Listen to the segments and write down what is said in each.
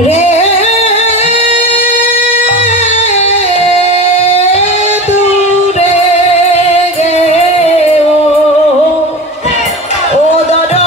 রে দূরে গে ও দাদা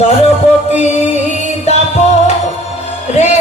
দরপতি দাপ রে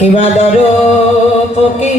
কিবা দরপকি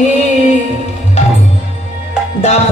দাপ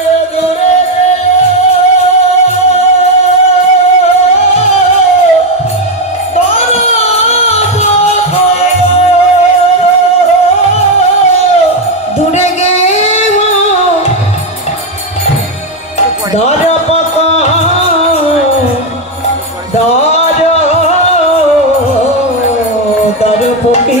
দরপকি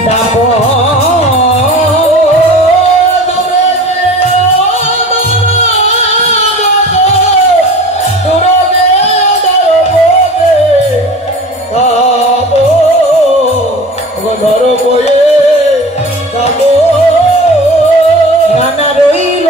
দাপ নানা রইল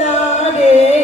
না রে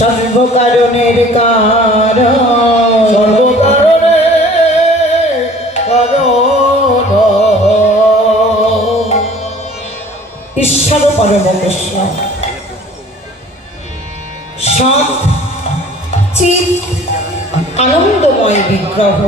সর্বকারণের কারণ, সর্বকারণের কারণ ঈশ্বর পরম কৃষ্ণ। সৎ চিৎ আনন্দময় বিগ্রহ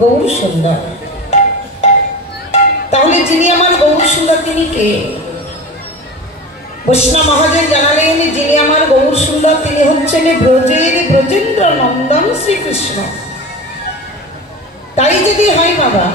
গৌর সুন্দর। তাহলে যিনি আমার গৌর সুন্দর তিনি কে? বৈষ্ণব মহাজন জানালেন, যিনি আমার গৌর সুন্দর তিনি হচ্ছেন ব্রজের ব্রজেন্দ্র নন্দন শ্রীকৃষ্ণ। তাই যদি হয় বাবা,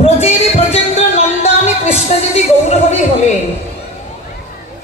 ব্রজের ব্রজেন্দ্র নন্দন কৃষ্ণ যদি গৌরহরি হলেন,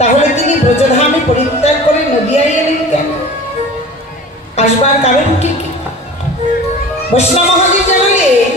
তাহলে তিনি ব্রজধামে পরিত্যাগ করে নদিয়ায় এলেন কেন? আসবার কারণটি কি? বৈষ্ণব মহাজন জানালেন,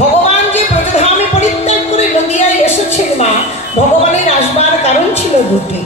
ভগবান যে ব্রজধামে পরিত্যাগ করে নদিয়ায় এসেছেন মা, ভগবানের আসবার কারণ ছিল দুটি।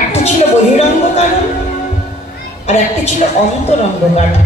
একটি ছিল বহিরঙ্গ কারণ, আর একটি ছিল অন্তরঙ্গ কারণ।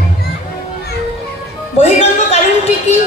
বহিরঙ্গ কারণটি কি?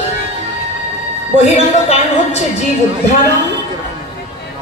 বহিরঙ্গ কারণ হচ্ছে জীব উদ্ধারণ,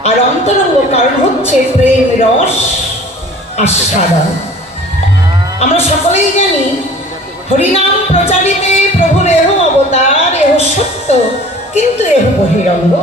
আর অন্তরঙ্গ কারণ হচ্ছে প্রেম রস আস্বাদন। আমরা সকলেই জানি, হরিনাম প্রচারিতে প্রভুর এহ অবতার, এহ সত্য, কিন্তু এহ বহিরঙ্গ।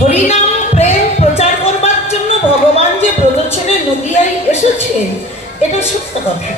হরিনাম প্রেম প্রচার করবার জন্য ভগবান যে ব্রত ছেড়ে নদিয়ায় এসেছেন, এটা সত্য কথা,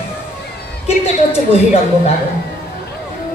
কিন্তু এটা হচ্ছে বহিরঙ্গ কারণ।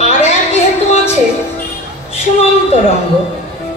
আর এক যেহেতু আছে সুমন্তরঙ্গ,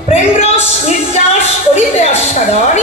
প্রেম রস নির্যাস করিতে আস্বাদন,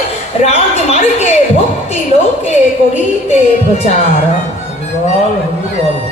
রাগ মার্গে ভক্তি লোকে করিতে প্রচার।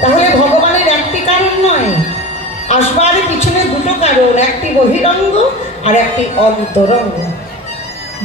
তাহলে ভগবানের একটি কারণ নয়, আসবার পিছনে দুটো কারণ, একটি বহিরঙ্গ আর একটি অন্তরঙ্গ।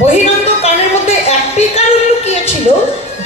বহিরঙ্গ কারণের মধ্যে একটি কারণ লুকিয়েছিল,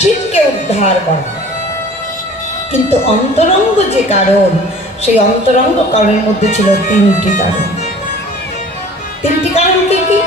জীবকে উদ্ধার করা, কিন্তু অন্তরঙ্গ যে কারণ, সেই অন্তরঙ্গ কারণের মধ্যে ছিল তিনটি কারণ। তিনটি কারণ কি কি?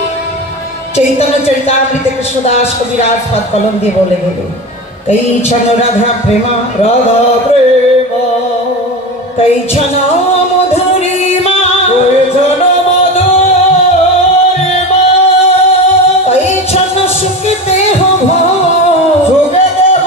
চৈতন্য চরিতামৃতে কৃষ্ণদাস কবিরাজ পাদ কলম দিয়ে বলে গেল, কৈছন রাধা প্রেমা, রাধা প্রেম, কৈছন মধুরিমা, কৈছন মধুরিমা, কৈছন সুখে দেহ সুখে দেহ,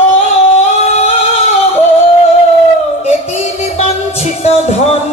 এ তিন বাঞ্ছিত ধন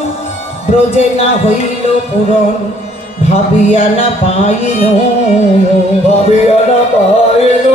ব্রজে না হইল পূরণ, ভাবিয়া না পাইল, ভাবিয়া না পাইল।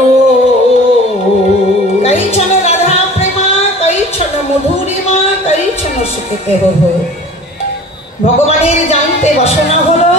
কৈছন রাধা প্রেমা, কৈছন মধুরিমা, কৈছন সুখে দেহ। ভগবানের জানতে বাসনা হলো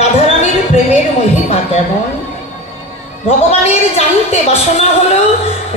রাধারানীর প্রেমের মহিমা কেমন। ভগবানের জানতে বাসনা হলো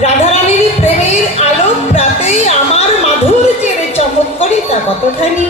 রাধারানীর প্রেমের আলোক রাতে আমার মাধুর্যের চমৎকারিতা কতখানি।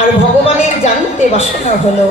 আর ভগবানের জানতে বাসনা হলো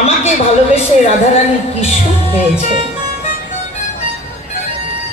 আমাকে ভালোবেসে রাধারানী কি সুখ পেয়েছে।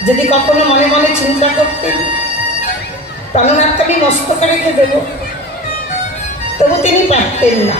যদি কখনো মনে মনে চিন্তা করতেন প্রাণনাথকে আমি মস্তকে রেখে দেব, তবু তিনি পারতেন না।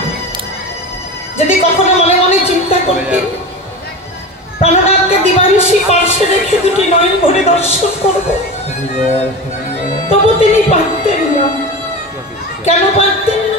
যদি কখনো মনে মনে চিন্তা করতেন প্রাণনাথকে দিবানিশি পার্শ্বে রেখে দুটি নয়ন ভরে দর্শন করব, তবু তিনি পারতেন না। কেন পারতেন না?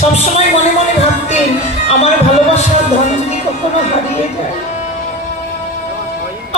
সবসময় মনে মনে ভাবতেন আমার ভালোবাসার ধন যদি কখনো হারিয়ে যায়,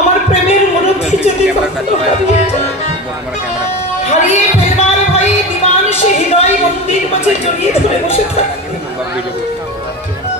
আমার প্রেমের মূর্তি যদি কখনো হারিয়ে যায়, হারিয়ে ফেলবার ভয়ে দিবানিশি হৃদয় মন্দির মাঝে জড়িয়ে ধরে বসে থাকতেন।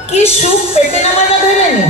কি সুখ পেতেন আমার রাধারানী,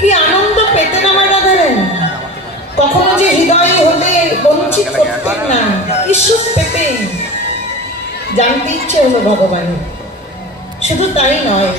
কি আনন্দ পেতেন আমার রাধারানী। কখনো যে হৃদয় হতে বঞ্চিত করতেন না, কি সুখ পেতেন। জানতে ইচ্ছে হলো ভগবানের। শুধু তাই নয়,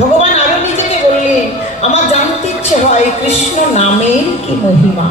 ভগবান আরো নিজেকে বললেন আমার জানতে ইচ্ছে হয় কৃষ্ণ নামের কি মহিমা।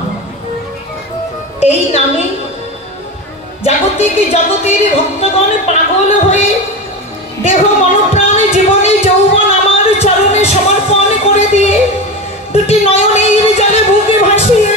এই নামে জাগতিক জগতের ভক্তগণ পাগল হয়ে দেহ মনোপ্রাণে জীবনে যৌবন আমার চরণে সমর্পণ করে দিয়ে দুটি নয়নের জলে বুকে ভাসিয়ে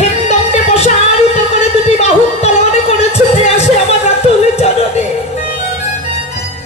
হেমদণ্ডে প্রসারিত করে দুটি বাহু উত্তোলন করে ছুটে আসে আমার রাতুল চরণে।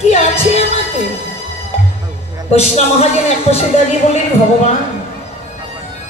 কি আছে আমাকে? বৈষ্ণব মহাজন এক পাশে দাঁড়িয়ে বললেন ভগবান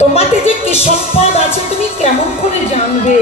তোমাতে যে কি সম্পদ আছে তুমি কেমন করে জানবে।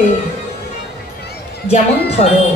যেমন ধরো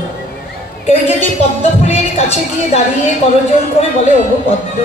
কেউ যদি পদ্ম ফুলের কাছে গিয়ে দাঁড়িয়ে করজোর করে বলে ওগো পদ্ম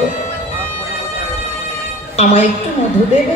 আমায় একটু মধু দেবে,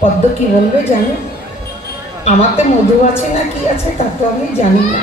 পদ্ম কি বলবে জানো? আমাতে মধু আছে না কি আছে তা তো আমি জানি না,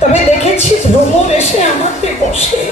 তবে দেখেছি ভ্রমর এসে আমাতে বসে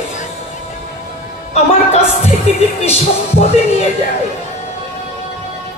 আমার কাছ থেকে যে কি সম্পদে নিয়ে যায়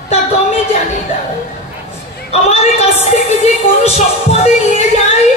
তা তো আমি জানি না। আমার কাছ থেকে যে কোন সম্পদে নিয়ে যায়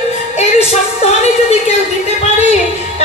এর সন্ধানে যদি কেউ দিতে পারে,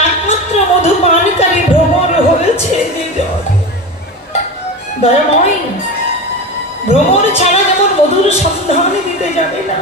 একমাত্র মধুপানকারী ভ্রমর হয়েছে নির্জন। দয়াময়, ভ্রমর ছাড়া যেমন মধুর সন্ধানে দিতে যাবে না,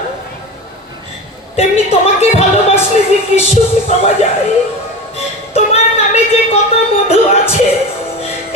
তেমনি তোমাকে ভালোবাসলে যে কি সুখ পাওয়া যায়, তোমার নামে যে কত মধু আছে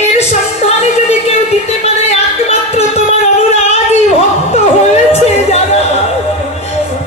এর সন্ধানে যদি কেউ দিতে পারে, একমাত্র তোমার অনুরাগী ভক্ত হয়েছে যারা,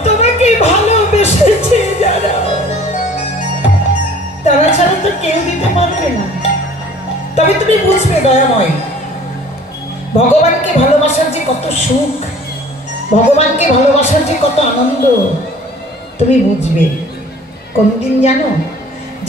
তোমাকে ভালোবেসেছে যারা, তারা ছাড়া তো কেউ দিতে পারবে না। তবে তুমি বুঝবে দয়াময়, ভগবানকে ভালোবাসার যে কত সুখ, ভগবানকে ভালোবাসার যে কত আনন্দ তুমি বুঝবে কোনদিন জানো?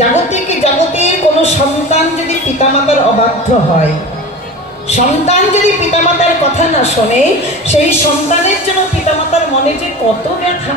জগতে কোনো সন্তান যদি পিতামাতার অবাধ্য হয়, সন্তান যদি পিতামাতার কথা না শোনে, সেই সন্তানের জন্য পিতামাতার মনে যে কত ব্যথা,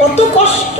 কত কষ্ট,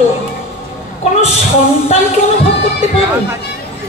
কোনো সন্তানকে অনুভব করতে পারে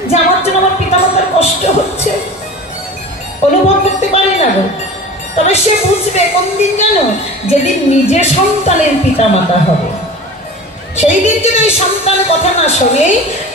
যে আমার জন্য আমার পিতামাতার কষ্ট হচ্ছে? অনুভব করতে পারে না গো। তবে সে বুঝবে কোন দিন জানো? যেদিন নিজে সন্তানের পিতামাতা হবে, সেই দিন যদি ওই সন্তান কথা না শোনে,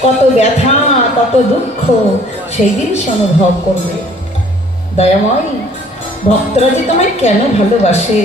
কত ব্যথা কত দুঃখ সেই দিন সে অনুভব করবে। দয়াময়, ভক্তরা যে তোমায় কেন ভালোবাসে,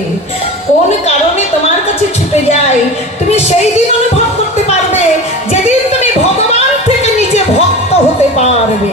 কোন কারণে তোমার কাছে ছুটে যায়, তুমি সেই দিন অনুভব করতে পারবে যেদিন তুমি ভগবান থেকে নিজে ভক্ত হতে পারবে।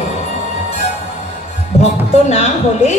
ভক্ত না হলে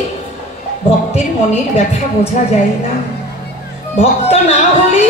ভক্তির মনের ব্যথা বোঝা যায় না, ভক্ত না হলে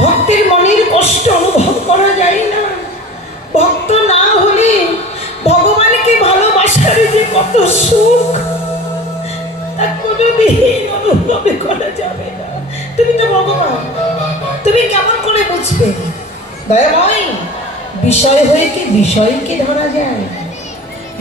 ভক্তের মনের কষ্ট অনুভব করা যায় না, ভক্ত না হলে ভগবানকে ভালোবাসার যে কত সুখ তা কোনোদিন অনুভব করা যাবে না। তুমি তো ভগবান, তুমি কেমন করে বুঝবে? দয়াময়, বিষয় হয়ে কি বিষয়কে ধরা যায়?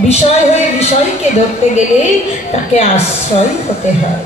বিষয় হয়ে বিষয়কে ধরতে গেলে তাকে আশ্রয় হতে হয়।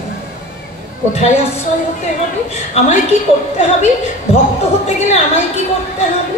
কোথায় আশ্রয় হতে হবে? আমায় কি করতে হবে? ভক্ত হতে গেলে আমায় কি করতে হবে?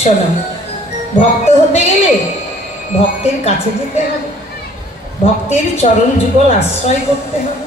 শোনো, ভক্ত হতে গেলে ভক্তের কাছে যেতে হবে, ভক্তের চরণ যুগল আশ্রয় করতে হবে।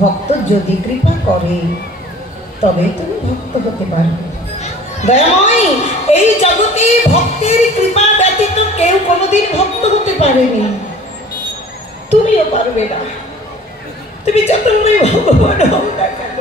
ভক্ত যদি কৃপা করে তবেই তুমি ভক্ত হতে পারবে। দয়াময়, এই জগতে ভক্তের কৃপা ব্যতীত কেউ কোনোদিন ভক্ত হতে পারেনি, তুমিও পারবে না। তুমি যতই ভগবান হও না কেন,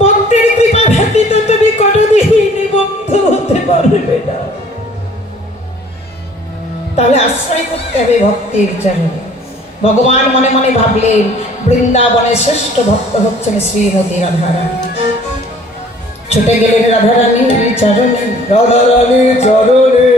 ভক্তের কৃপা ব্যতীত তুমি কোনোদিন ভক্ত হতে পারবে না। তাহলে আশ্রয় করতে হবে ভক্তের চরণে। ভগবান মনে মনে ভাবলেন, বৃন্দাবনের শ্রেষ্ঠ ভক্ত হচ্ছেন শ্রীমতী রাধারানী। ছুটে গেলেন রাধারানীর চরণে, রাধারানীর চরণে,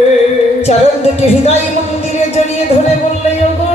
চরণ দুটি হৃদয় মন্দিরে জড়িয়ে ধরে বললেন, ওগো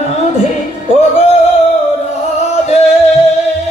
রাধে, ওগো রাধে,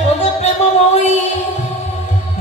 ওগো প্রেমময়ী,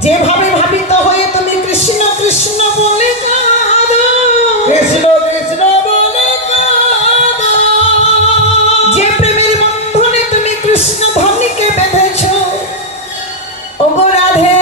যেভাবে ভাবিত হয়ে তুমি কৃষ্ণ কৃষ্ণ বলে কাঁদো, কৃষ্ণ কৃষ্ণ বলে কাঁদো, যে প্রেমের বন্ধনে তুমি কৃষ্ণ ধ্বনিকে বেঁধেছ, ওগো রাধে,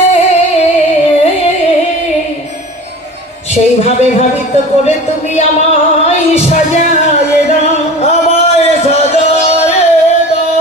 সেইভাবে ভাবিত করে তুমি আমায় সাজায়ে দাও, আমায় সাজায়ে দাও।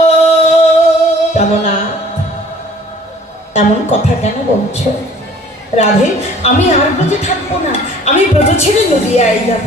কেননা এমন কথা কেন বলছো? রাধে, আমি আর ব্রজে থাকবো না, আমি ব্রজ ছেড়ে নদিয়ায় যাব।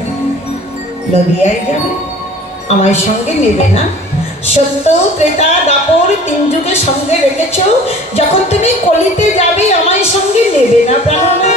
নদিয়ায় যাবে? আমায় সঙ্গে নেবে না? সত্য ত্রেতা দাপর তিন যুগে সঙ্গে রেখেছ, যখন তুমি কলিতে যাবে আমায় সঙ্গে নেবে না প্রাণনা?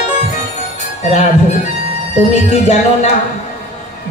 রাধে, তুমি কি জানো না,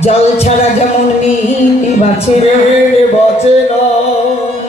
জল ছাড়া যেমন মিনি বাঁচে না, বাঁচে না,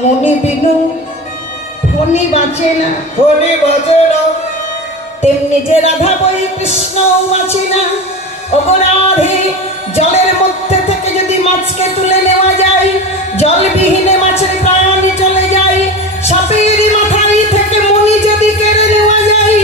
মনি বিনু ফণি বাঁচে না, ফণি বাঁচে না, তেমনি যে রাধা বই কৃষ্ণ বাঁচে না। ওগো রাধে, জলের মধ্যে থেকে যদি মাছকে তুলে নেওয়া যায়, জলবিহীনে মাছের প্রাণ চলে যায়। সাপের মাথায় থেকে মণি যদি কেড়ে নেওয়া যায়,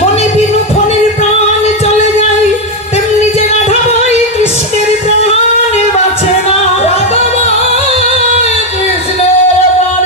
মণি বিনু ফণির প্রাণ চলে যায়। তেমনি যে রাধা বই কৃষ্ণের প্রাণ বাঁচে না, রাধা বই কৃষ্ণের প্রাণ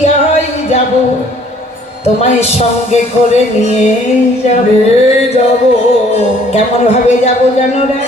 লইয়াই যাব, তোমায় সঙ্গে করে নিয়ে যাব। কেমন ভাবে যাব জানো রে?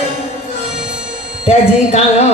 তেজি কালো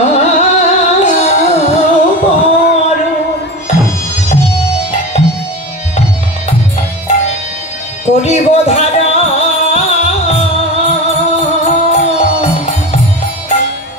করিব ধারা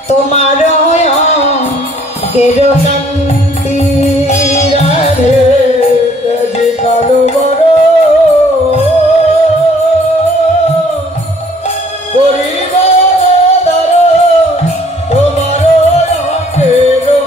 তোমার গেরো কান্তি রাধে। তেজি কালো বড় করিব ধারা তোমার গেরো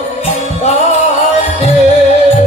কান্তি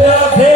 রাধে।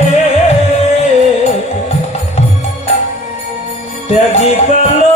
তেজি কালো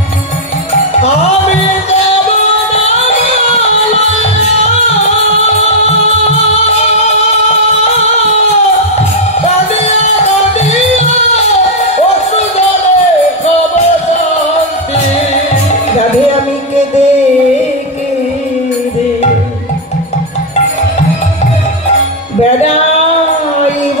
বেড়াইব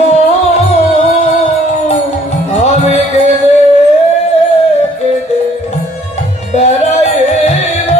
আমি কেঁদে কেঁদে বেড়াইব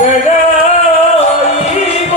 বেড়াইব।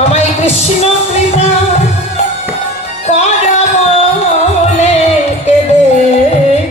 আমায় কৃষ্ণ কৃপা কর বলে কেঁদে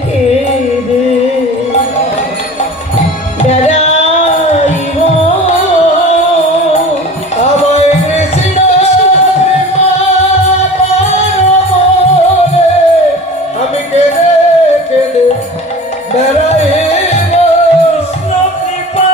কেঁদে বেড়াইব। আমায় কৃষ্ণ কৃপা কর বলে আমি কেঁদে কেঁদে বেড়াইব। কৃষ্ণ কৃপা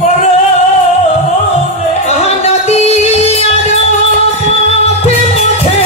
কর বলে আহা নদী আর পথে পথে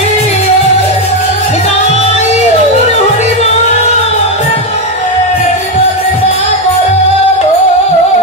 নিতাই গৌর হরিব।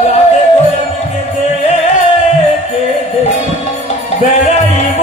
রাধে গো আমি কেঁদে কেঁদে বেড়াইব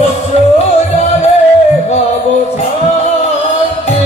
অশ্রু জলে হব শান্তি।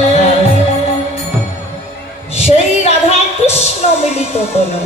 সেই রাধা কৃষ্ণ মিলিত তনু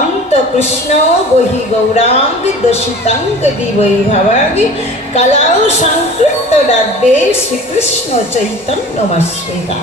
অন্ত কৃষ্ণ বহি গৌরাঙ্গ দোষিতাঙ্গ দিবৈ ভাবাগি কালাও সংকৃত রাব্বে শ্রীকৃষ্ণ চৈতন্য মস্মিতা।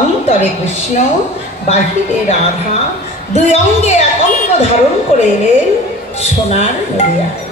অন্তরে কৃষ্ণ বাহিরে রাধা, দুই অঙ্গে এক অঙ্গ ধারণ করে এলেন সোনার নদিয়ায়।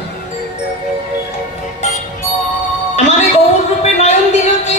আমাদের গৌর রূপে নয়ন দিলকে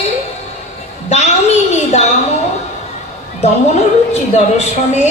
দামিনী দাম দমন রুচি দর্শনে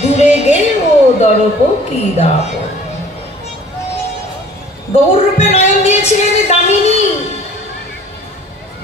দূরে গেল দরপ কি দাপ। গৌর রূপে নয়ন দিয়েছিলেন দামিনী,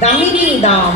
দামিনী দাম।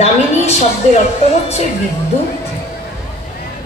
দামিনী শব্দের অর্থ হচ্ছে বিদ্যুৎ।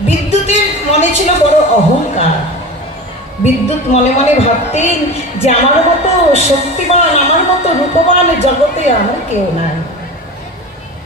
বিদ্যুতের মনে ছিল বড় অহংকার। বিদ্যুৎ মনে মনে ভাবতেন যে আমার মতো শক্তিমান, আমার মতো রূপবান জগতে আমার কেউ নাই।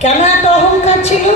কেন এত অহংকার ছিল?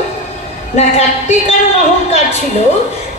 না, একটি কারণ অহংকার ছিল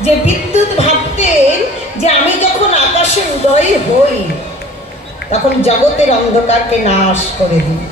যে বিদ্যুৎ ভাবতেন যে আমি যখন আকাশে উদয় হই তখন জগতের অন্ধকারকে নাশ করে দিই।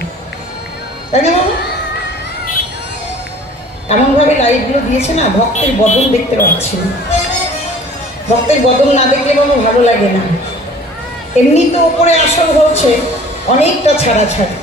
তাই না বাবা? এমনভাবে লাইটগুলো দিয়েছে না, ভক্তের বদন দেখতে পাচ্ছি। ভক্তের বদন না দেখলে বাবা ভালো লাগে না। এমনি তো ওপরে আসর হচ্ছে, অনেকটা ছাড়াছাড়ি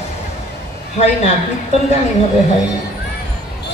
হয় না, কীর্তন গান এভাবে হয় না।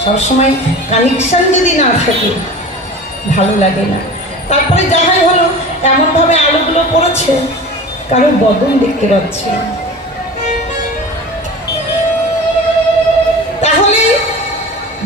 সবসময় কানেকশান যদি না থাকে ভালো লাগে না। তারপরে যা হয় হলো, এমনভাবে আলোগুলো পড়েছে, কারো বদন দেখতে পাচ্ছি। তাহলে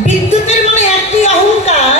বিদ্যুতের মনে একটি অহংকার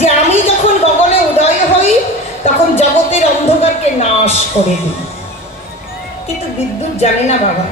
যে আমি যখন গগনে উদয় হই তখন জগতের অন্ধকারকে নাশ করে দিই। কিন্তু বিদ্যুৎ জানে না বাবা,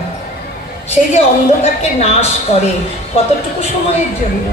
সেই যে অন্ধকারকে নাশ করে কতটুকু সময়ের জন্য,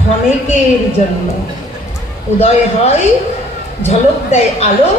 ক্ষণিকের জন্য। উদয় হয়, ঝলক দেয় আলো,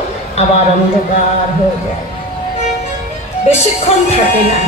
আবার অন্ধকার হয়ে যায়, বেশিক্ষণ থাকে না।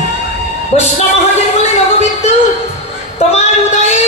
বৈষ্ণব মহাজন বলে, নববিদ্যুৎ তোমার উদয়ে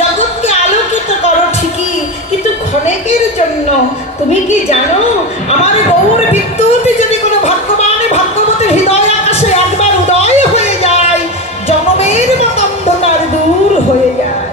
জগৎকে আলোকিত করো ঠিকই, কিন্তু ক্ষণিকের জন্য। তুমি কি জানো আমার গৌর বিদ্যুৎ যদি কোনো ভাগ্যবান ভাগ্যবতীর হৃদয় আকাশে একবার উদয় হয়ে যায়, জনমের মত অন্ধকার দূর হয়ে যায়,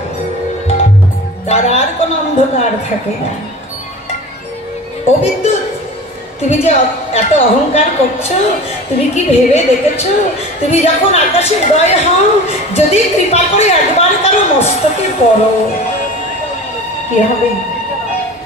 তার আর কোনো অন্ধকার থাকে না। ও বিদ্যুৎ, তুমি যে এত অহংকার করছো, তুমি কি ভেবে দেখেছো তুমি যখন আকাশে উদয় হও, যদি কৃপা করে একবার কারো মস্তকে পড়ো, কি হবে?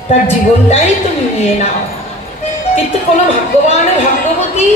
তার জীবনটাই তুমি নিয়ে নাও। কিন্তু কোনো ভাগ্যবান ভাগ্যবতী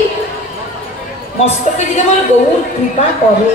মস্তকে যদি আমার গৌর কৃপা করে,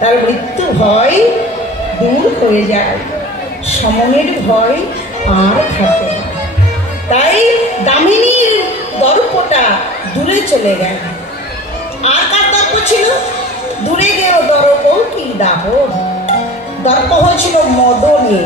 তার মৃত্যু ভয় দূর হয়ে যায়, সমনের ভয় আর থাকে না। তাই দামিনীর দর্পটা দূরে চলে গেল। আর কার দর্প ছিল? দূরে গেল দর্প কি দাহ, দর্প হয়েছিল মদনে।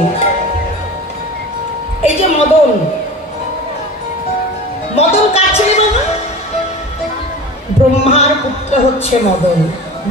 এই যে মদন, মদন কার ছেলে বাবা? ব্রহ্মার পুত্র হচ্ছে মদন,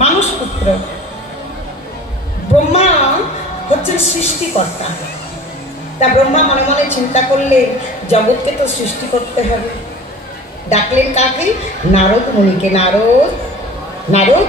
মানুষ পুত্র। ব্রহ্মা হচ্ছেন সৃষ্টিকর্তা। তা ব্রহ্মা মনে মনে চিন্তা করলেন, জগৎকে তো সৃষ্টি করতে হবে। ডাকলেন কাকে? নারদ মুনিকে। নারদ, নারদ,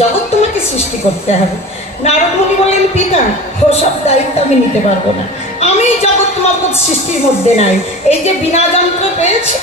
জগৎ তোমাকে সৃষ্টি করতে হবে। নারদ মুনি বললেন, পিতা ও সব দায়িত্ব আমি নিতে পারবো না, আমি জগৎ তোমার সৃষ্টির মধ্যে নাই। এই যে বিনা যন্ত্র পেয়েছে,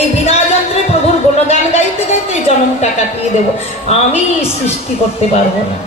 এই বিনা যন্ত্রে প্রভুর গুণগান গাইতে গাইতে জন্মটা কাটিয়ে দেব, আমি সৃষ্টি করতে পারবো না।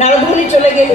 নারদ মুনি চলে গেল।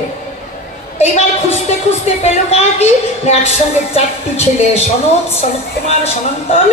এইবার খুঁজতে খুঁজতে পেল কাকে? একসঙ্গে চারটি ছেলে, সনত, সনৎকুমার, সনাতন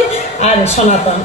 আর সনাতন।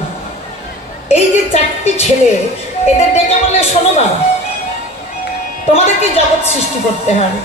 এই যে চারটি ছেলে, এদের ডেকে বলে, শোনো বাবা, তোমাদেরকে জগৎ সৃষ্টি করতে হবে।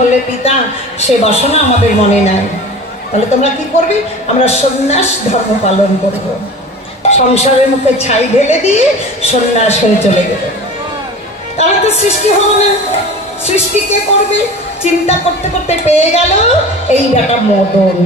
বললে, পিতা সে বাসনা আমাদের মনে নাই। তাহলে তোমরা কি করবে? আমরা সন্ন্যাস ধর্ম পালন করব। সংসারের মুখে ছাই ঢেলে দিয়ে সন্ন্যাস হয়ে চলে গেল। তাহলে তো সৃষ্টি হলো না। সৃষ্টি কে করবে? চিন্তা করতে করতে পেয়ে গেল এই বেটা মদন।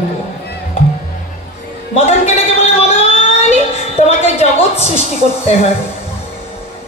মদনকে ডেকে বলে, মদন তোমাকে জগৎ সৃষ্টি করতে হবে।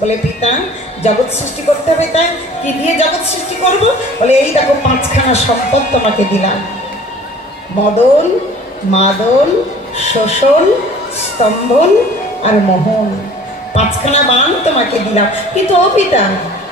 বলে, পিতা জগৎ সৃষ্টি করতে হবে, তাই কি দিয়ে জগৎ সৃষ্টি করব? বলে, এই দেখো 5খানা সম্পদ তোমাকে দিলাম, মদন, মাদন, শোষণ, স্তম্ভন আর মোহন। 5খানা বান তোমাকে দিলাম। কিন্তু ও পিতা,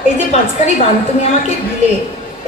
এই যে 5খানি বান তুমি আমাকে দিলে,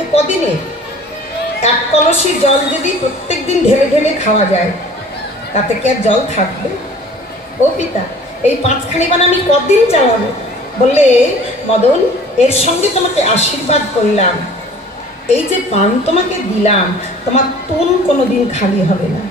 এ কদিনে? 1 কলসি জল যদি প্রত্যেক দিন ঢেলে ঢেলে খাওয়া যায়, তাতে কি আর জল থাকবে? ও পিতা, এই 5খানি বান আমি কদিন চালাবো? বললে, মদন এর সঙ্গে তোমাকে আশীর্বাদ করলাম, এই যে পান তোমাকে দিলাম, তোমার তুন কোনোদিন খালি হবে না।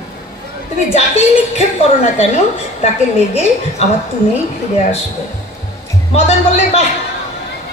তুমি যাকেই নিক্ষেপ করো না কেন, তাকে লেগে আবার তুনেই ফিরে আসবে। মদন বললে, বাহ,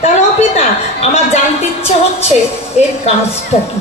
তাহলে ও পিতা আমার জানতে ইচ্ছা হচ্ছে এর কাজটা কি?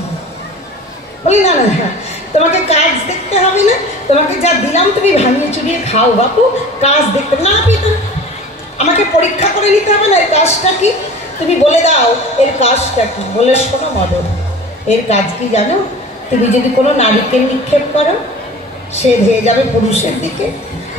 বলি, না না, হ্যাঁ তোমাকে কাজ দেখতে হবে না, তোমাকে যা দিলাম তুমি ভাঙিয়ে চুরিয়ে খাও বাপু, কাজ দেখতে না। পিতা আমাকে পরীক্ষা করে নিতে হবে না, এর কাজটা কি? তুমি বলে দাও এর কাজটা কি। বলে, শোনো মদন, এর কাজ কি জানো? তুমি যদি কোনো নারীকে নিক্ষেপ করো, সে ধেয়ে যাবে পুরুষের দিকে,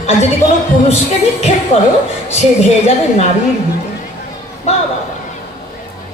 আর যদি কোনো পুরুষকে নিক্ষেপ করো, সে ধেয়ে যাবে নারীর দিকে। বাহ বাহ,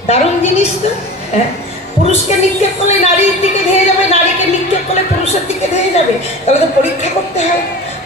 দারুণ জিনিস তো। হ্যাঁ, পুরুষকে নিক্ষেপ করলে নারীর দিকে ধেয়ে যাবে, নারীকে নিক্ষেপ করলে পুরুষের দিকে ধেয়ে যাবে। তাহলে তো পরীক্ষা করতে হয়।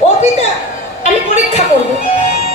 ও পিতা আমি পরীক্ষা করবো।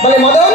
বলে, মদন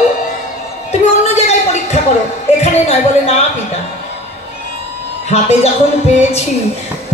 তুমি অন্য জায়গায় পরীক্ষা করো, এখানে নয়। বলে, না পিতা, হাতে যখন পেয়েছি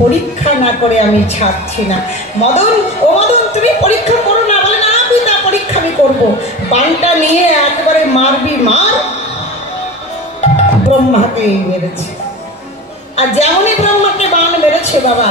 পরীক্ষা না করে আমি ছাড়ছি না। মদন, ও মদন তুমি পরীক্ষা করো না। বলে, না পিতা পরীক্ষা আমি করব, বানটা নিয়ে একবারে মারবি মার। ব্রহ্মাকে মেরেছে। আর যেমনই ব্রহ্মাকে বান মেরেছে বাবা,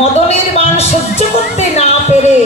মদনের বান সহ্য করতে না পেরে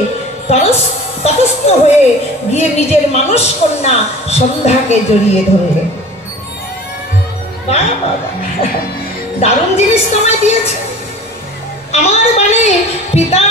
তটস্থ হয়ে গিয়ে নিজের মানস কন্যা সন্ধ্যাকে জড়িয়ে ধরলেন। দারুণ জিনিস তোমায় দিয়েছে। আমার মানে পিতা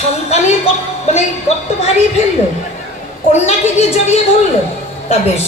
সন্তানের মানে গর্ত ভারিয়ে ফেললো, কন্যাকে গিয়ে জড়িয়ে ধরলো। তা বেশ,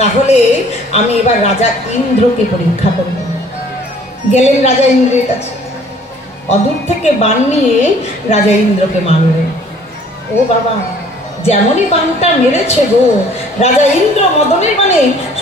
তাহলে আমি এবার রাজা ইন্দ্রকে পরীক্ষা করব। গেলেন রাজা ইন্দ্রের কাছে, অদূর থেকে বান নিয়ে রাজা ইন্দ্রকে মারলেন। ও বাবা, যেমনই বানটা মেরেছে গো, রাজা ইন্দ্র মদনের বানে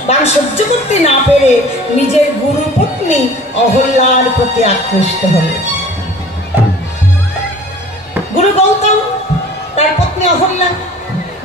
বান সহ্য করতে না পেরে নিজের গুরু পত্নী অহল্যার প্রতি আকৃষ্ট হলেন। গুরু গৌতম, তার পত্নী অহল্যা।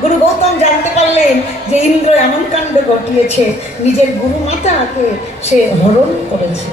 গুরু গৌতম জানতে পারলেন যে ইন্দ্র এমন কাণ্ড ঘটিয়েছে, নিজের গুরু মাতাকে সে হরণ করেছে।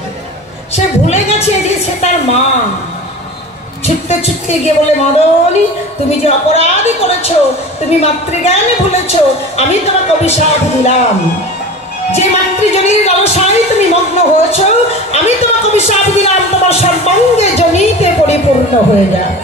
সে ভুলে গেছে যে সে তার মা। ছুটতে ছুটতে গিয়ে বলে, মদনী, তুমি যে অপরাধী করেছ, তুমি মাতৃজ্ঞানে ভুলেছ, আমি তোমাকে অভিশাপ দিলাম। যে মাতৃজনীর লালসায় তুমি মগ্ন হয়েছ, আমি তোমাকে অভিশাপ দিলাম, তোমার সর্বাঙ্গে জনিতে পরিপূর্ণ হয়ে যায়।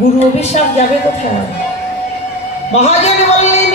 গুরু অভিশাপ যাবে কোথায়? মহাজন বললেন,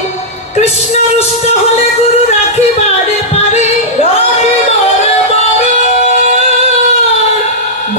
কৃষ্ণ রুষ্ট হলে গুরু রাখিবারে পারে,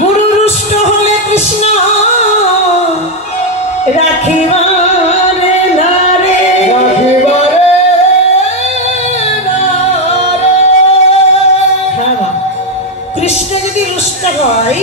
গুরু রুষ্ট হলে কৃষ্ণ রাখিবারে নারে, কৃষ্ণ যদি রুষ্ট হয়,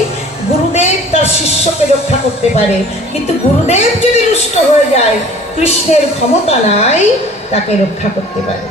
গুরুদেব তার শিষ্যকে রক্ষা করতে পারে, কিন্তু গুরুদেব যদি রুষ্ট হয়ে যায়, কৃষ্ণের ক্ষমতা নাই তাকে রক্ষা করতে পারে।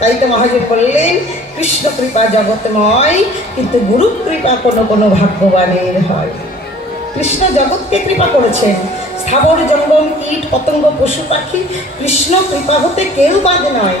তাই তো মহাজন বললেন, কৃষ্ণ কৃপা জগৎময়, কিন্তু গুরু কৃপা কোনো কোনো ভাগ্যবানের হয়। কৃষ্ণ জগৎকে কৃপা করেছেন, স্থাবর জঙ্গম কীট পতঙ্গ পশু পাখি, কৃষ্ণ কৃপা হতে কেউ বাদ নয়।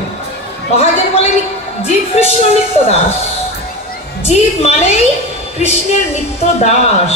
মহাজন বলেন, জীব কৃষ্ণ নিত্য দাস। জীব মানেই কৃষ্ণের নিত্য দাস,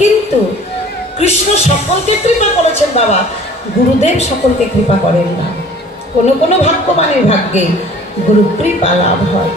কিন্তু কৃষ্ণ সকলকে কৃপা করেছেন বাবা, গুরুদেব সকলকে কৃপা করেন না। কোনো কোনো ভাগ্যবানের ভাগ্যে গুরু কৃপা লাভ হয়।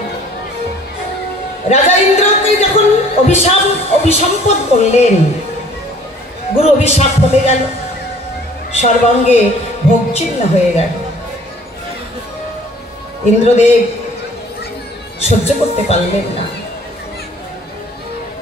রাজা ইন্দ্রকে যখন অভিসম্পদ করলেন, গুরু অভিশাপ হতে গেল, সর্বাঙ্গে ভোগচিহ্ন হয়ে গেল। ইন্দ্রদেব সহ্য করতে পারলেন না,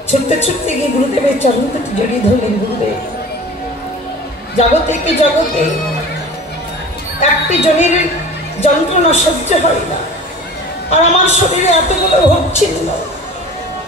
ছুটতে ছুটতে গিয়ে গুরুদেবের চরণ দুটি জড়িয়ে ধরলেন। গুরুদেব, জগতে কি জগতে একটি জনের যন্ত্রণা সহ্য হয় না, আর আমার শরীরে এতগুলো ভোগ চিহ্ন,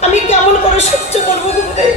আমি কেমন করে সহ্য করবো গুরুদেব?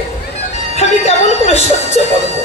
আমি কেমন করে সহ্য করবো?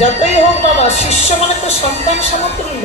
যতই হোক বাবা, শিষ্য মানে তো সন্তান সমতুল্য।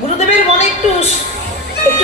গুরুদেবের মনে একটু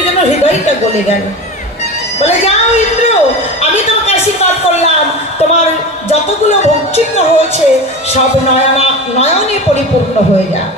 যেন হৃদয়টা গলে গেল। বলে, যাও ইন্দ্র, আমি তোমাকে আশীর্বাদ করলাম, তোমার যতগুলো ভোগচিহ্ন হয়েছে সব নয়নে পরিপূর্ণ হয়ে যাক,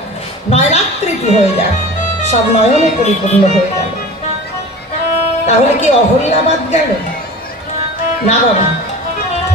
নয়নাকৃতি হয়ে যাক, সব নয়নে পরিপূর্ণ হয়ে গেল। তাহলে কি অহল্যা বাদ গেল? না বাবা,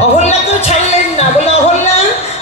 অহল্যাকেও ছাড়লেন না। বলে, অহল্যা,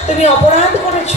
তুমি অপরাধ করেছ,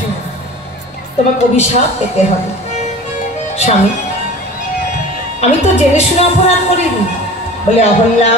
তোমাকে অভিশাপ পেতে হবে। স্বামী, আমি তো জেনে শুনে অপরাধ করিনি। বলে, অহল্যা,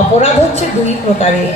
অপরাধ হচ্ছে দুই প্রকারের।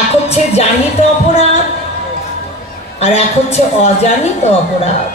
এক হচ্ছে জানিত অপরাধ, আর এক হচ্ছে অজানিত অপরাধ।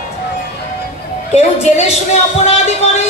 কেউ জেনে শুনে অপরাধ করে,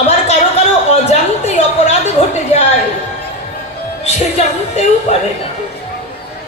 আবার কারো কারো অজান্তেই অপরাধ ঘটে যায়, সে জানতেও পারে না।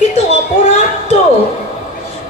কিন্তু অপরাধ তো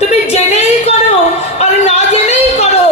তুমি জেনেই করো আর না জেনেই করো,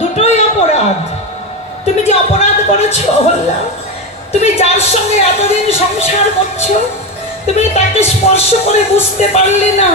দুটোই অপরাধ। তুমি যে অপরাধ করেছো অহল্যা, তুমি যার সঙ্গে এতদিন সংসার করছো, তুমি তাকে স্পর্শ করে বুঝতে পারলে না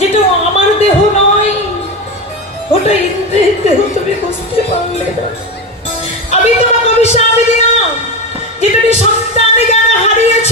যেটা আমার দেহ নয়, ওটা ইন্দ্রের দেহ, তুমি বুঝতে পারলে না। আমি তোমাকে অভিশাপ দিলাম যে তুমি সন্তান জ্ঞান হারিয়েছ,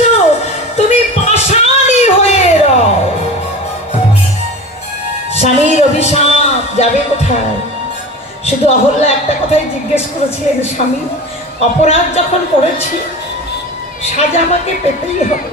তুমি পাষাণী হয়ে রও। স্বামীর অভিশাপ যাবে কোথায়? শুধু অহল্যা একটা কথাই জিজ্ঞেস করেছিলেন, স্বামী, অপরাধ যখন করেছি সাজা আমাকে পেতেই হবে,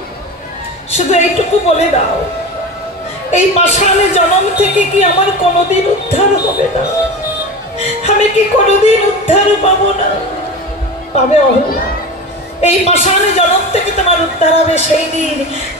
শুধু এইটুকু বলে দাও, এই পাষাণে জনম থেকে কি আমার কোনোদিন উদ্ধার হবে না? আমি কি কোনোদিন উদ্ধার পাবো না? পাবে অহল্যা। এই পাষাণে জনম থেকে তোমার উদ্ধার হবে সেই দিন,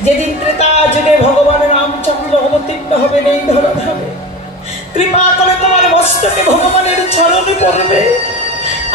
যেদিন ত্রেতা যুগে ভগবানের রামচন্দ্র অবতীর্ণ হবে এই ধরাধামে। কৃপা করে তোমার মস্তকে ভগবানের চরণে পড়বে,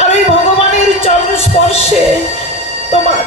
আর এই ভগবানের চরণ স্পর্শে তোমার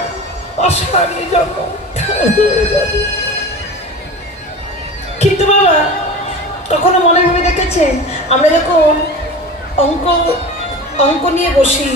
পাষাণে জন্ম উদ্ধার হয়ে যাবে। কিন্তু বাবা, কখনো মনে ভেবে দেখেছেন আমরা যখন অঙ্ক নিয়ে বসি,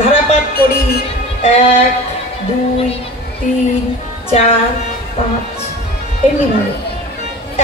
ধারাপাত করি, 1 2 3 4 5 এমনি ভাবে,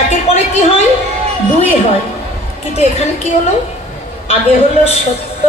একের পরে কি হয়? 2 হয়। কিন্তু এখানে কি হলো? আগে হলো সত্য,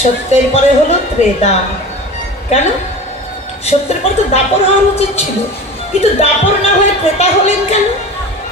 সত্যের পরে হলো ত্রেতা। কেন? সত্যের পরে তো দাপর হওয়া উচিত ছিল, কিন্তু দাপর না হয়ে ত্রেতা হলেন কেন?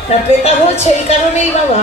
না, ত্রেতা হয়েছে এই কারণেই বাবা,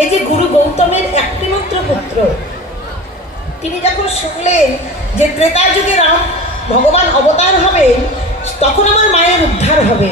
এই যে গুরু গৌতমের একটি মাত্র পুত্র, তিনি যখন শুনলেন যে ত্রেতা যুগে রাম ভগবান অবতার হবেন, তখন আমার মায়ের উদ্ধার হবে,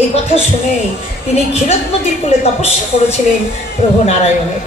এই কথা শুনে তিনি ক্ষীরোদ নদীর কূলে তপস্যা করেছিলেন প্রভু নারায়ণের।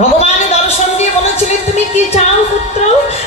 ভগবানের দর্শন দিয়ে বলেছিলেন, তুমি কি চাও পুত্র?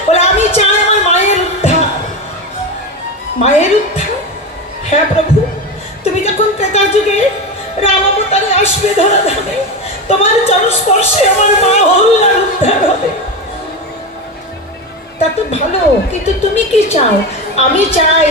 বলে, আমি চাই আমার মায়ের উদ্ধার। মায়ের উদ্ধার? হ্যাঁ প্রভু, তুমি যখন ত্রেতা যুগে রাম অবতারে আসবে ধরাধামে, তোমার চরণস্পর্শে আমার মা অহল্যার উদ্ধার হবে। তা তো ভালো, কিন্তু তুমি কি চাও? আমি চাই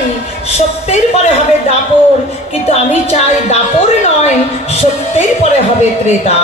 সত্যের পরে হবে দাপর, কিন্তু আমি চাই দাপর নয়, সত্যের পরে হবে ত্রেতা।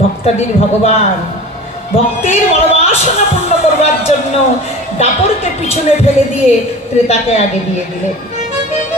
ভক্তাদির ভগবান ভক্তের মনোবাসনা পূর্ণ করবার জন্য দাপরকে পিছনে ফেলে দিয়ে ত্রেতাকে আগে দিয়ে দিলেন।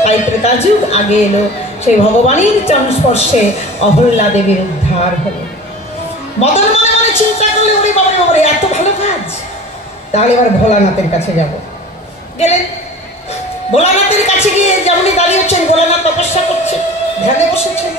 তাই ত্রেতা যুগ আগে এলো, সেই ভগবানের চরণস্পর্শে অহল্যা দেবীর উদ্ধার হলো। মদন মনে মনে চিন্তা করলে, ওরে বাবারে বাবারে, এত ভালো কাজ, তাহলে এবার ভোলানাথের কাছে যাব। গেলেন, ভোলানাথের কাছে গিয়ে যেমনই দাঁড়িয়েছেন, ভোলানাথ তপস্যা করছে, ধ্যানে বসেছেন।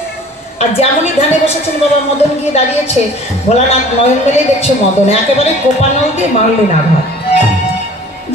আর যেমনই ধ্যানে বসেছেন বাবা, মদন গিয়ে দাঁড়িয়েছে, ভোলানাথ নয়ন মেলেই দেখছে মদন একেবারে কোপানল দিয়ে মারলেন আঘাত।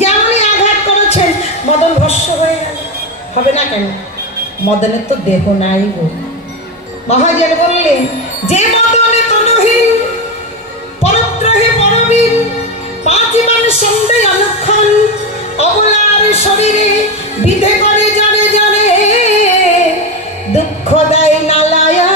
যেমনই আঘাত করেছেন, মদন ভস্ম হয়ে গেল। হবে না কেন? মদনের তো দেহ নাই গো। মহাজন বললেন, যে মদনে তনুহীন পরদ্রহে পরবীন, পাঁচিমান সন্দেহ অনুক্ষণ, অবলার শরীরে বিধে করে জানে জানে, দুঃখ দেয় নালায়া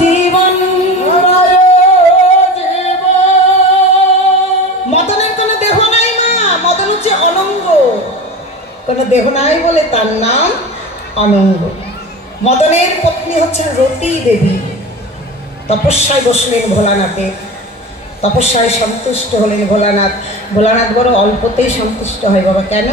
জীবন। মদনের কোনো দেহ নাই মা, মদন হচ্ছে অনঙ্গ, কোনো দেহ নাই বলে তার নাম অনঙ্গ। মদনের পত্নী হচ্ছেন রতি দেবী। তপস্যায় বসলেন ভোলানাথের, তপস্যায় সন্তুষ্ট হলেন ভোলানাথ। ভোলানাথ বড় অল্পতেই সন্তুষ্ট হয় বাবা। কেন?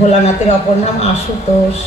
ভোলানাথের অপর নাম আশুতোষ,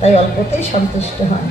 তাই অল্পতেই সন্তুষ্ট হন।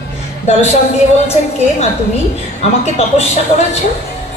দর্শন দিয়ে বলছেন, কে মা তুমি? আমাকে তপস্যা করেছ,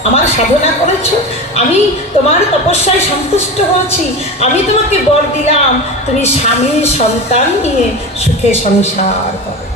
আমার সাধনা করেছ, আমি তোমার তপস্যায় সন্তুষ্ট হয়েছি, আমি তোমাকে বর দিলাম, তুমি স্বামী সন্তান নিয়ে সুখে সংসার করো।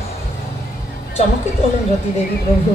চমকিত হলেন রতি দেবী, প্রভু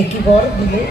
একই বর দিলে?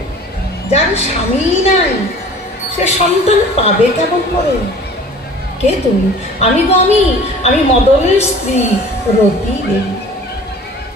যার স্বামী নাই সে সন্তান পাবে কেমন করে? কে তুমি? আমি গো আমি মদনের স্ত্রী রতি দেবী।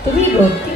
তুমি রতি?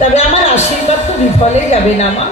তবে আমার আশীর্বাদ তো বিফলে যাবে না মা,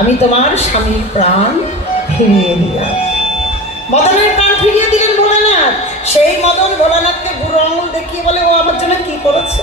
আমি তোমার স্বামীর প্রাণ ফিরিয়ে দিলাম। মদনের প্রাণ ফিরিয়ে দিলেন ভোলানাথ। সেই মদন ভোলানাথকে বুড়ো আঙুল দেখিয়ে বলে, ও আমার জন্য কি করেছে?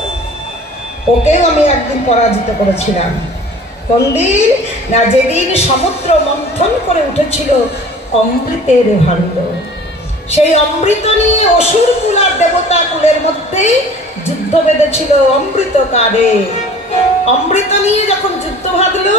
ওকেও আমি একদিন পরাজিত করেছিলাম। কোন দিন? না, যেদিন সমুদ্র মন্থন করে উঠেছিল অমৃতের ভাণ্ড। সেই অমৃত নিয়ে অসুর কুল আর দেবতা কুলের মধ্যে যুদ্ধ বেঁধেছিল অমৃত কারে। অমৃত নিয়ে যখন যুদ্ধ বাঁধল,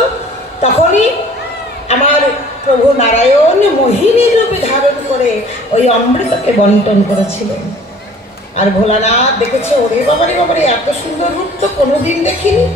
তখনই আমার প্রভু নারায়ণ মোহিনী রূপে ধারণ করে ওই অমৃতকে বন্টন করেছিলেন। আর ভোলানাথ দেখেছে, ওরে বাবারে বাবারে, এত সুন্দর রূপ তো কোনোদিন দেখিনি।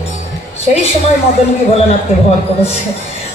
সেই সময় মদনকে ভোলানাথকে ভর করেছে।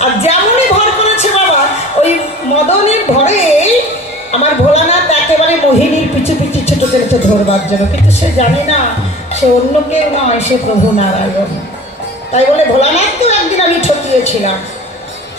আর যেমনই ভর করেছে বাবা, ওই মদনের ভরে আমার ভোলানাথ একেবারে মোহিনীর পিছু পিছু ছুটে চলেছে ধরবার জন্য, কিন্তু সে জানে না সে অন্য কেউ নয়, সে প্রভু নারায়ণ। তাই বলে ভোলানাথকেও একদিন আমি ঠকিয়েছিলাম।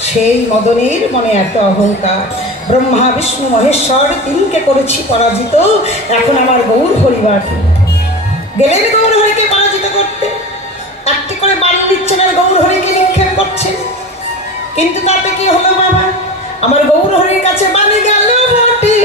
সেই মদনের মনে এত অহংকার, ব্রহ্মা বিষ্ণু মহেশ্বর তিনকে করেছি পরাজিত, এখন আমার গৌর পরিবার। গেলেন গৌরহরিকে পরাজিত করতে, একটি করে বান দিচ্ছেন আর গৌরহরিকে নিক্ষেপ করছেন। কিন্তু তাতে কি হলো বাবা, আমার গৌরহরির কাছে বানে গেল বটে,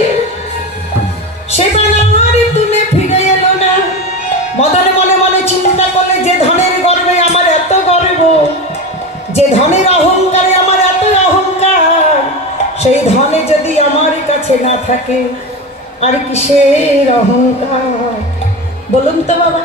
সে বান আমার তুলে ফিরে এলো না। মদন মনে মনে চিন্তা করলে, যে ধনের গর্বে আমার এত গর্ব, যে ধনের অহংকারে আমার এত অহংকার, সেই ধনে যদি আমার কাছে না থাকে আর কিসের অহংকার বলুন তো বাবা।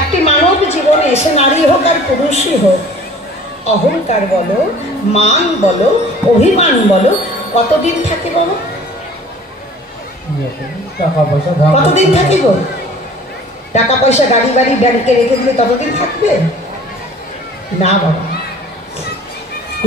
একটি মানব জীবনে এসে নারী হোক আর পুরুষই হোক, অহংকার বলো, মান বলো, অভিমান বলো, কতদিন থাকে বাবা? কতদিন থাকিব? টাকা পয়সা গাড়ি বাড়ি ব্যাংকে রেখে দিলে ততদিন থাকবে না বাবা।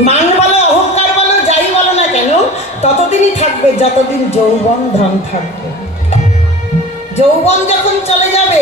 মান বলো, অহংকার বলো, যাই বলো না কেন, ততদিনই থাকবে যতদিন যৌবন ধন থাকবে। যৌবন যখন চলে যাবে,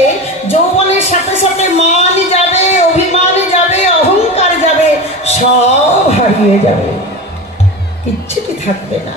যৌবনের সাথে সাথে মান যাবে, অভিমান যাবে, অহংকার যাবে, সব হারিয়ে যাবে, কিচ্ছুটি থাকবে না।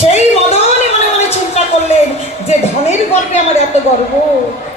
সেই মদনে মনে মনে চিন্তা করলেন, যে ধনের গর্বে আমার এত গর্ব,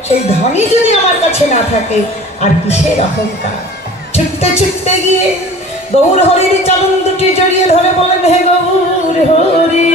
সেই ধনই যদি আমার কাছে না থাকে আর কিসের অহংকার। ছুটতে ছুটতে গিয়ে গৌরহরির চরণ দুটি জড়িয়ে ধরে বলেন, হে গৌরহরি,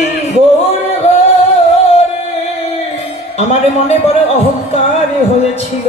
আমার মনে বড় অহংকার হয়েছিল,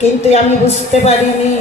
কিন্তু আমি বুঝতে পারিনি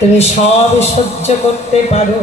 তুমি সব সহ্য করতে পারো,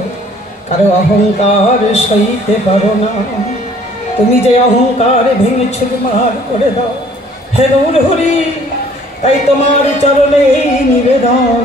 কারো অহংকার সইতে পারো না। তুমি যে অহংকার ভেঙে চুরমার করে দাও হে গৌরহরি, তাই তোমার চরণে এই নিবেদন,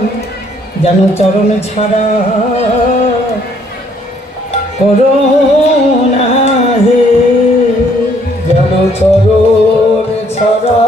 যেন চরণ ছাড়া করো না হে, যেন চরণ ছাড়া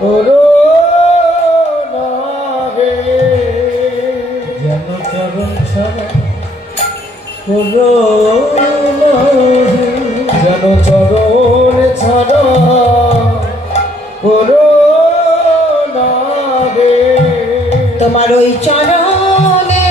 করো না হে, যেন চরণ ছাড়া করো না হে, যেন চরণ ছাড়া করো না হে। তোমার ওই চরণে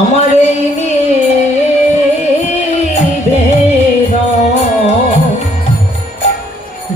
আমার এই নিবেদন,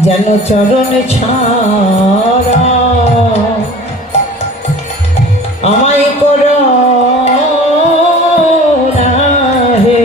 যেন চরণ ছাড়া আমায় করো না হে।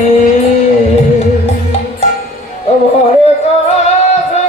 আমার কাছে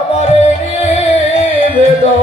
আমার নিবেদন,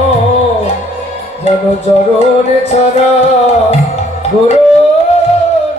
যেন চরণ ছাড়া করো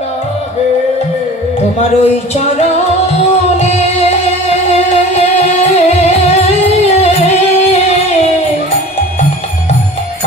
না হে। তোমার ওই চরণে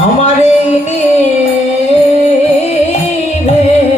আমার এই নিবেদন,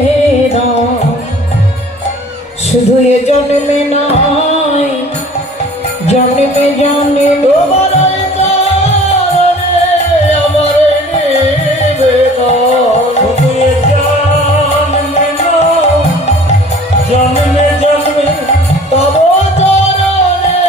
শুধু এ জন্মে নয়, জন্মে জন্মে তোমার ওই চরণে আমার নিবেদন, শুধু এ জন্মে নয়, জন্মে জন্মে তব চরণে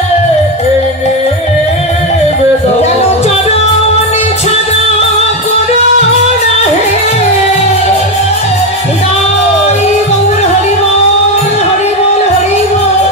এই নিবেদন। যেন চরণে ছাড়া করো না হে। গাই গৌর হরি বল, হরি বল, হরি বল।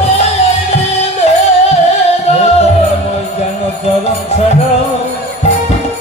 যেন চরণ ছাড়া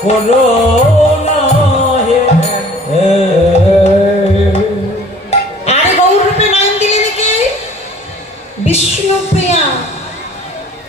করো না হে। আর গৌরূপে নাম দিলেন কে? বিষ্ণুপ্রিয়া।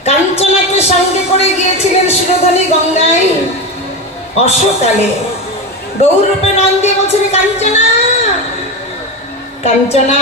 কাঞ্চনাকে সঙ্গে করে গিয়েছিলেন সুরধনী গঙ্গায় অশোকালে। গৌরূপে নাম দিয়ে বলছেন, কাঞ্চনা, কাঞ্চনা,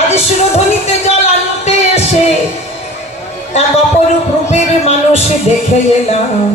আজ সুরধনীতে জল আনতে এসে এক অপরূপ রূপের মানুষ দেখে এলাম।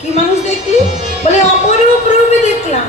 কি মানুষ দেখলি? বলে অপরূপ রূপে দেখলাম।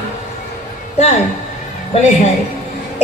তাই বলে হ্যাঁ,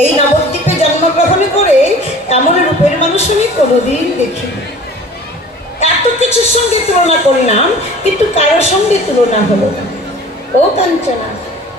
এই নবদ্বীপে জন্মগ্রহণ করে এমন রূপের মানুষ আমি কোনোদিন দেখিনি। এত কিছুর সঙ্গে তুলনা করলাম, কিন্তু কারোর সঙ্গে তুলনা হলো না। ও কাঞ্চনা,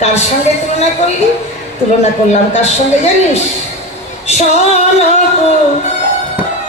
কার সঙ্গে তুলনা করলি? তুলনা করলাম কার সঙ্গে জানিস? সনক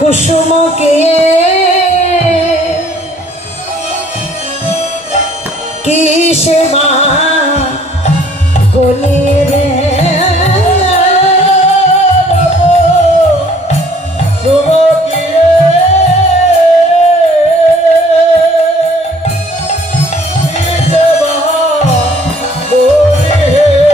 কুসুমকে কি সেবা কলি রে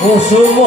কুসুম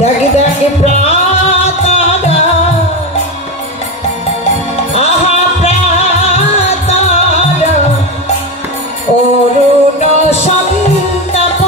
দেখি দেখি প্রাতারা আহা প্রাতারা অরুণ সন্তাপ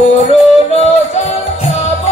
অরুণ সন্তাপ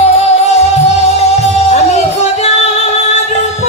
আমি গোরার রূপ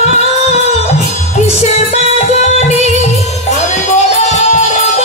কিসে বাজানি আমি গোরার রূপ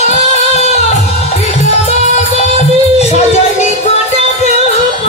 কিসে বাজানি সজনী গোরার রূপ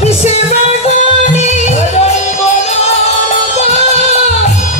কিসে বাজানি সজনী গোরার রূপ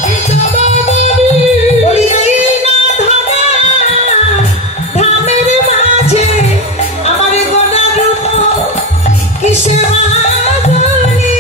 কিসে বাজানি ওই না ধরা ধামের মাঝে আমার গোরার রূপ কিসে বাজানি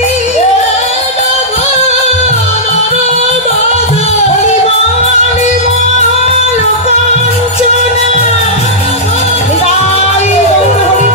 হরি বল বল কাঞ্চনা নিতাই গৌর হরি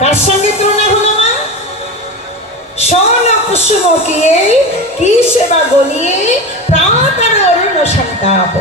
কার সঙ্গে তুলনা হলো মা শোন কুসুম কিয়ে কি সেবা গলিয়ে প্রাতার অরুণ সন্তাপ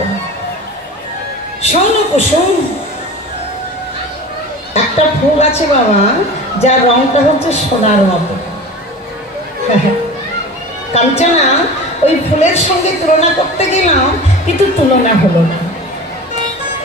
শোন কুসুম একটা ফুল আছে বাবা যার রংটা হচ্ছে সোনার মতো কাঞ্চনা ওই ফুলের সঙ্গে তুলনা করতে গেলাম কিন্তু তুলনা হলো না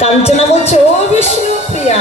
কাঞ্চনা বলছে ও বিষ্ণু প্রিয়া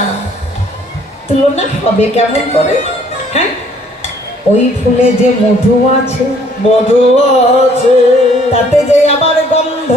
তুলনা হবে কেমন করে হ্যাঁ ওই ফুলে যে মধু আছে মধু আছে তাতে যে আবার গন্ধ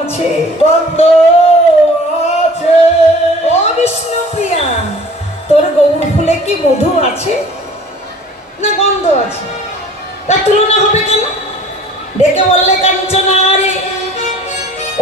আছে গন্ধ আছে ও বিষ্ণু প্রিয়া তোর গৌর ফুলে কি মধু আছে না গন্ধ আছে তার তুলনা হবে কেন ডেকে বললে কাঞ্চনা রে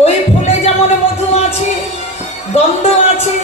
ওই ফুলে যেমন মধু আছে গন্ধ আছে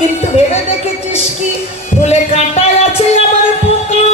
কিন্তু ভেবে দেখেছিস কি ফুলে কাঁটায় আছে আবার পোকা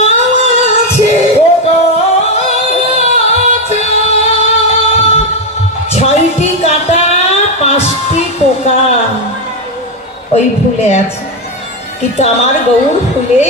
আছে পোকা আছে 6টি কাঁটা 5টি পোকা ওই ফুলে আছে কিন্তু আমার গৌর ফুলে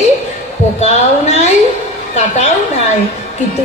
পোকাও নাই কাঁটাও নাই কিন্তু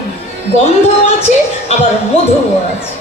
গন্ধ আছে আবার মধুও আছে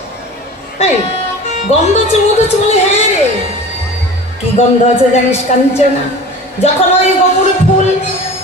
তাই গন্ধ আছে মধু আছে বলে হ্যাঁ রে কি গন্ধ আছে জানিস কাঞ্চনা যখন ওই গৌর ফুল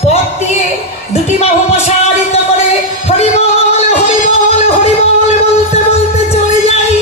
পথ দিয়ে দুটি বাহু প্রসারিত করে হরি বল হরি বল হরি বল বলতে বলতে চলে যাই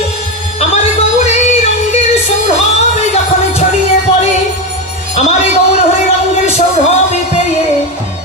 আমার গৌর এই রঙের সৌরভে যখন ছড়িয়ে পড়ে আমার গৌর হরি রঙের সৌরভে পেয়ে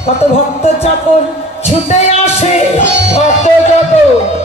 কত ভক্ত চাকর ছুটে আসে ভক্ত যত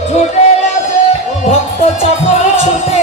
ছুটে আসে ভক্ত চাকর ছুটে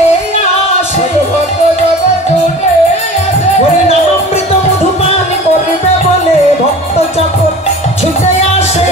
আসে ভক্ত যত ছুটে আসে হরি নামামৃত মধু পান করবে বলে ভক্ত চাকর ছুটে আসে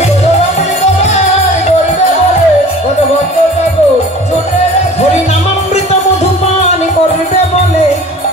হরি নামামৃত মধু পান করবে বলে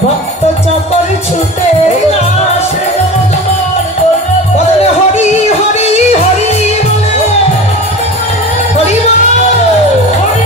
ভক্ত চাকর ছুটে আসে বলে হরি হরি হরি বলে হরি বল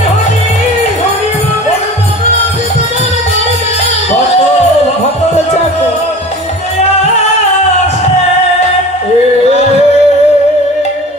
ভক্ত চাকর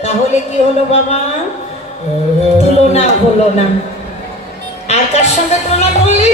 তাহলে কি হলো বাবা তুলনা হলো না আর কার সঙ্গে তুলনা করলি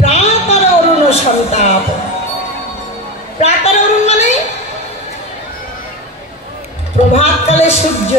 প্রাতার অরুণ সন্তাপ প্রাতার অরুণ মানে প্রভাতকালে সূর্য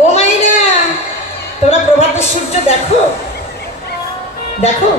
ও মাইনা তোমরা প্রভাতের সূর্য দেখো দেখো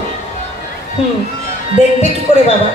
দেখবে কি করে বাবা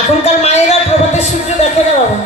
এখনকার মায়েরা প্রভাতের সূর্য দেখে না বাবা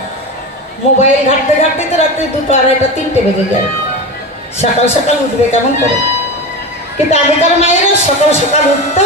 মোবাইল ঘাটতে ঘাটতে তো রাত্রি 2টা 2:30 3টে বেজে যায় সকাল সকাল উঠবে কেমন করে কিন্তু আগেকার মায়েরা সকাল সকাল উঠতো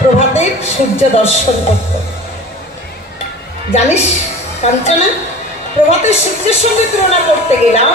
প্রভাতের সূর্য দর্শন করত জানিস কাঞ্চনা প্রভাতের সূর্যের সঙ্গে তুলনা করতে গেলাম